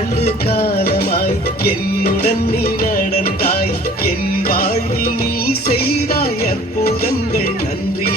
ஆண்டாண்டு காலமாய் என்னுடன் நீ நடந்தாய். என் வாழ்வில் நீ செய்தாய் அற்புதங்கள் நன்றி.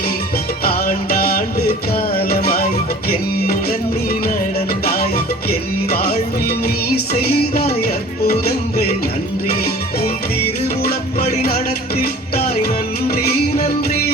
ஆண்டாண்டு காலமாய் என்னுடன் நீ நடந்தாய். என் வாழ்வில் நீ செய்தாய் அற்புதங்கள் நன்றி. உன் திருவுளப்படி நடத்திட்டாய் நன்றி நன்றி.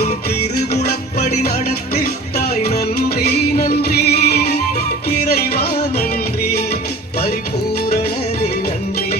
உன் திருவுளப்படி நடத்திட்டாய் நன்றி நன்றி. இறைவா நன்றி, பரிபூரணனே நன்றி.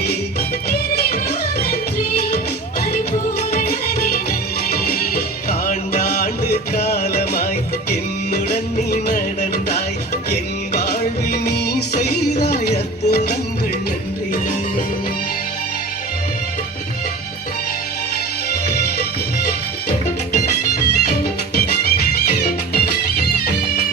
ஆண்டாண்டு காலமாய் என்னுடன் நீ நடந்தாய். என் வாழ்வில் நீ செய்தாய் அற்புதங்கள் நன்றி.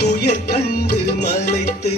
துயர் கண்டு மலைத்து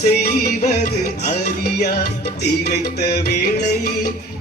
செய்வது அறியா திகைத்த வேளை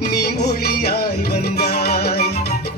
நீ ஒளியாய் வந்தாய்.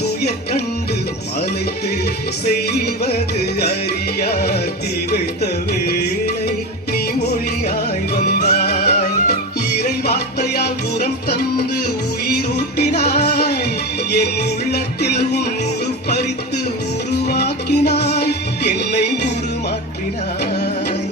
துயர் கண்டு மலைத்து செய்வது அறியா திகைத்த வேளை நீ ஒளியாய் வந்தாய். இறை வார்த்தையால் உரம் தந்து உயிரூட்டினாய். என் உள்ளத்தில் உன் பறித்து உருவாக்கினாய். என்னை உருமாற்றினாய்.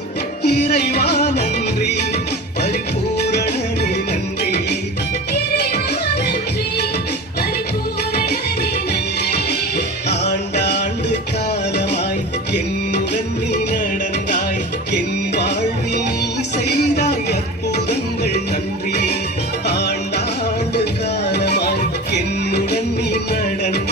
இறைவா